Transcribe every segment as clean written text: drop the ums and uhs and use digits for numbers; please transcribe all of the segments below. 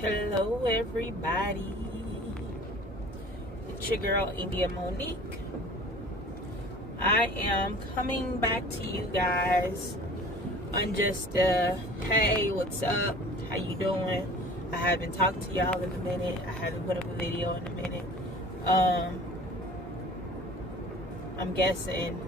Hello, everybody. It's your girl, India Monique. I am coming back to you guys on just hey, what's up? How you doing? I haven't talked to y'all in a minute. I haven't put up a video in a minute. I'm guessing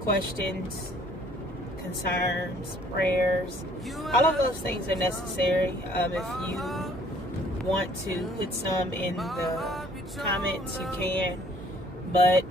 questions, concerns, prayers, all of those things are necessary. If you want to put some in the comments, you can. But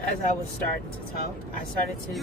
as I was starting to talk, I started to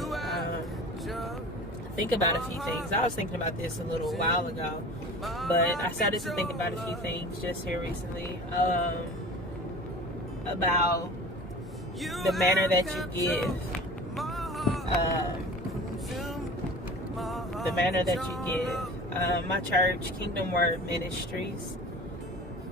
think about a few things. I was thinking about this a little while ago, but I started to think about a few things just here recently about the manner that you give. The manner that you give. My church, Kingdom Word Ministries,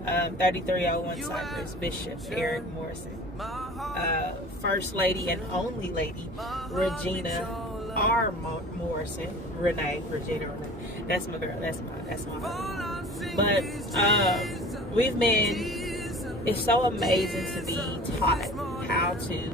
3301 Cypress, Bishop Eric Morrison, First Lady and only lady, Regina R. Morrison, Regina Renee. That's my girl. That's my girl. But it's so amazing to be taught how to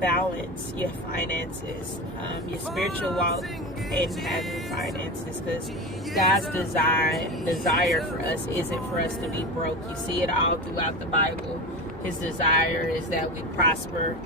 balance your finances, your spiritual walk, and having finances, because God's desire for us isn't for us to be broke. You see it all throughout the Bible. His desire is that we prosper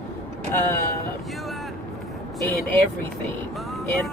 in everything, in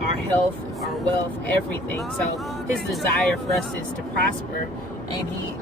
our health, our wealth, everything. So his desire for us is to prosper. And he,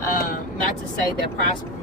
not to say that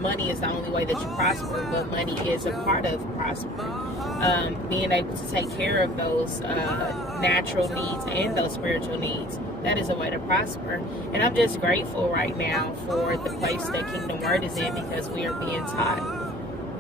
money is the only way that you prosper, but money is a part of prospering. Being able to take care of those natural needs and those spiritual needs, that is a way to prosper. And I'm just grateful right now for the place that Kingdom Word is in, because we are being taught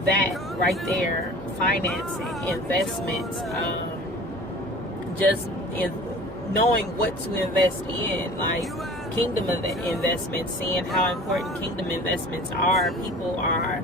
that right there, financing, investments, just in knowing what to invest in, like kingdom investments, seeing how important kingdom investments are. People are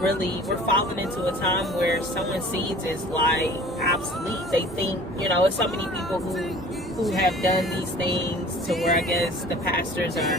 we're falling into a time where sowing seeds is like obsolete. They think, it's so many people who have done these things to where I guess the pastors are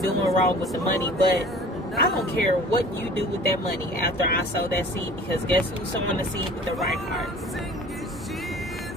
doing wrong with the money. But I don't care what you do with that money after I sow that seed, because guess who's sowing the seed with the right heart?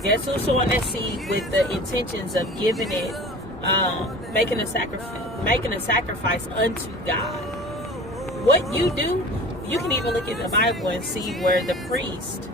Guess who's sowing that seed with the intentions of giving it, making a sacrifice unto God. What you do, you can even look at the Bible and see where the priest,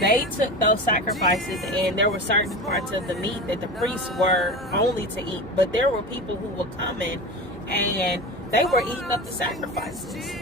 they took those sacrifices, and there were certain parts of the meat that the priests were only to eat, but there were people who were coming and they were eating up the sacrifices.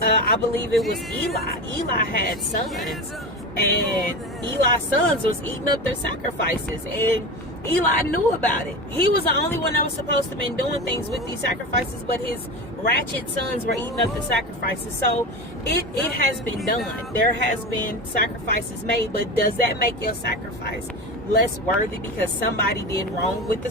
I believe it was Eli. Eli had sons, and Eli's sons was eating up their sacrifices, and Eli knew about it. He was the only one that was supposed to have been doing things with these sacrifices, but his ratchet sons were eating up the sacrifices. So it has been done. There has been sacrifices made, but does that make your sacrifice less worthy because somebody did wrong with the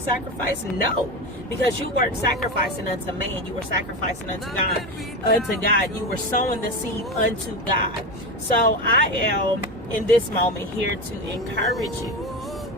sacrifice? No, because you weren't sacrificing unto man. You were sacrificing unto God. You were sowing the seed unto God. So I am in this moment here to encourage you.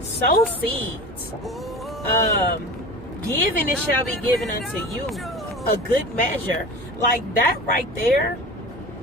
Sow seeds. Give and it shall be given unto you, a good measure. Like that right there,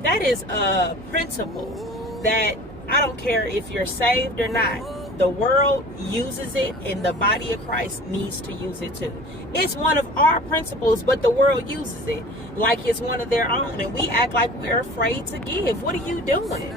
that is a principle that I don't care if you're saved or not. The world uses it, and the body of Christ needs to use it too. It's one of our principles, but the world uses it like it's one of their own, and we act like we're afraid to give. What are you doing?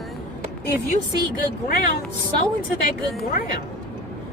If you see good ground, sow into that good ground.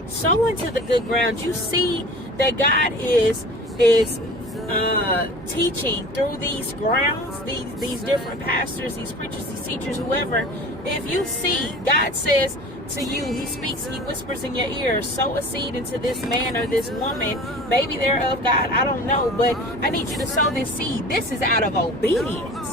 Sow into the good ground. You see that God is teaching through these grounds, these different pastors, these preachers, these teachers, whoever. If you see, God says to you, he speaks, he whispers in your ear, sow a seed into this man or this woman. Maybe they're of God, I don't know, but I need you to sow this seed. This is out of obedience.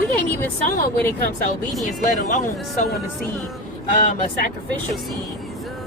We ain't even sowing when it comes to obedience, let alone sowing the seed, a sacrificial seed,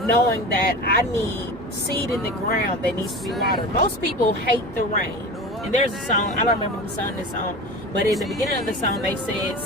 knowing that I need seed in the ground that needs to be watered. Most people hate the rain. And there's a song, I don't remember who sung this song, but in the beginning of the song they said,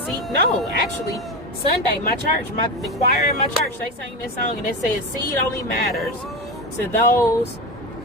Sunday, my church, the choir in my church, they sang this song, and it says, seed only matters to those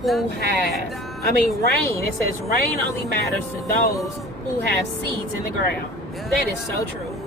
rain. It says rain only matters to those who have seeds in the ground. That is so true.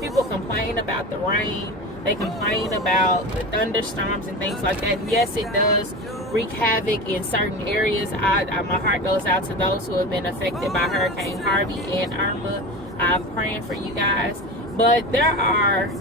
People complain about the rain. They complain about the thunderstorms and things like that. And yes, it does wreak havoc in certain areas. My heart goes out to those who have been affected by Hurricane Harvey and Irma. I'm praying for you guys. But there are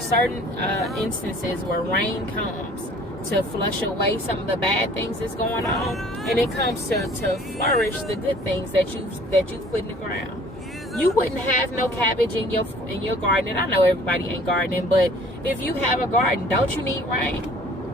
certain instances where rain comes to flush away some of the bad things that's going on, and it comes to flourish the good things that you've put in the ground. You wouldn't have no cabbage in your garden. And I know everybody ain't gardening, but if you have a garden, don't you need rain?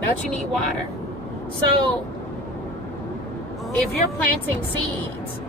Don't you need water? So if you're planting seeds,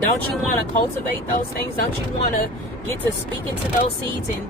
don't you want to cultivate those things? Don't you want to get to speaking to those seeds and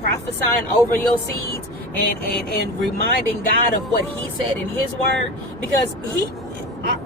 prophesying over your seeds and reminding God of what he said in his word? Because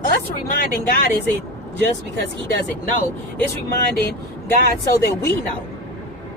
us reminding God isn't just because he doesn't know. It's reminding God so that we know.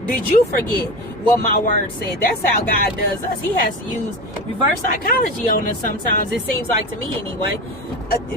Did you forget what my word said? That's how God does us. He has to use reverse psychology on us sometimes. It seems like to me anyway.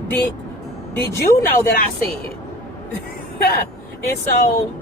Did you know that I said? And so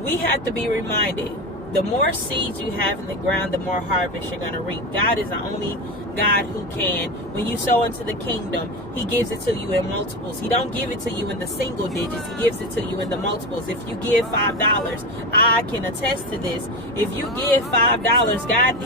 we have to be reminded, the more seeds you have in the ground, the more harvest you're going to reap. God is the only God who can. When you sow into the kingdom, he gives it to you in multiples. He don't give it to you in the single digits. He gives it to you in the multiples. If you give $5, I can attest to this. If you give $5, God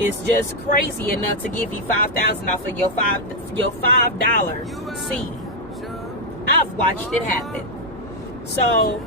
is just crazy enough to give you $5,000 off of your $5 seed. I've watched it happen. So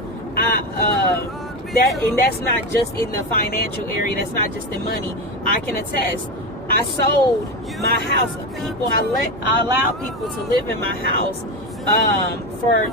that's not just in the financial area. That's not just the money. I can attest. I sold my house. I allowed people to live in my house for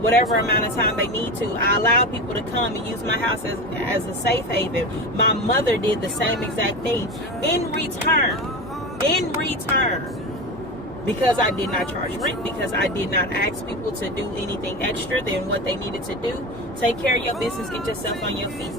whatever amount of time they need to. I allow people to come and use my house as a safe haven. My mother did the same exact thing. In return, because I did not charge rent, because I did not ask people to do anything extra than what they needed to do. Take care of your business, get yourself on your feet.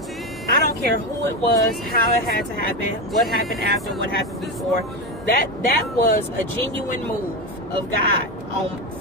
I don't care who it was, how it had to happen, what happened after, what happened before. That was a genuine move of God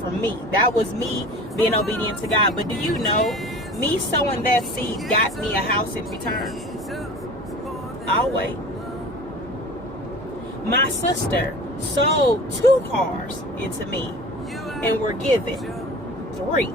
from me. That was me being obedient to God. But do you know, me sowing that seed got me a house in return? I'll wait. My sister sold 2 cars into me and were given 3.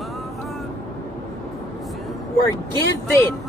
Were given.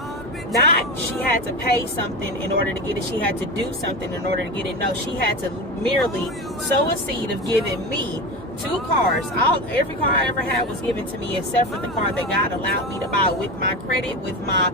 Not she had to pay something in order to get it. She had to do something in order to get it. No, she had to merely sow a seed of giving me 2 cars. Every car I ever had was given to me except for the car that God allowed me to buy with my credit, with my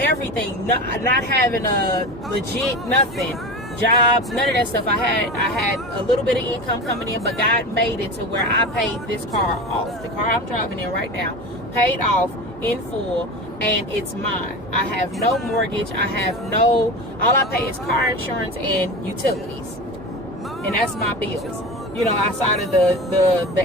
everything. Not having a legit nothing. Jobs, none of that stuff. I had a little bit of income coming in, but God made it to where I paid this car off. The car I'm driving in right now, paid off in full, and it's mine. I have no mortgage. All I pay is car insurance and utilities, and that's my bills. Outside of the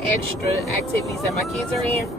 extra activities that my kids are in,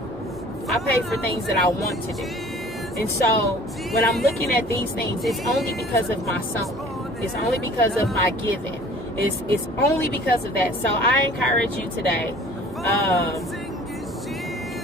I pay for things that I want to do. And so when I'm looking at these things, it's only because of my sowing. It's only because of my giving. It's only because of that. So I encourage you today,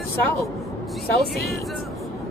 sow seeds.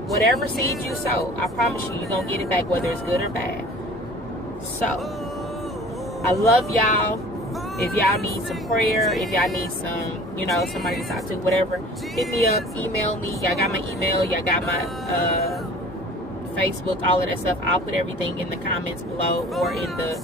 Whatever seeds you sow, I promise you're going to get it back, whether it's good or bad. So, I love y'all. If y'all need some prayer, if y'all need some, somebody to talk to, whatever, hit me up, email me. Y'all got my email. Y'all got my Facebook, all of that stuff. I'll put everything in the comments below or in the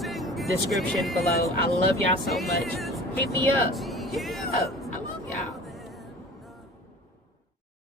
description below. I love y'all so much. Hit me up.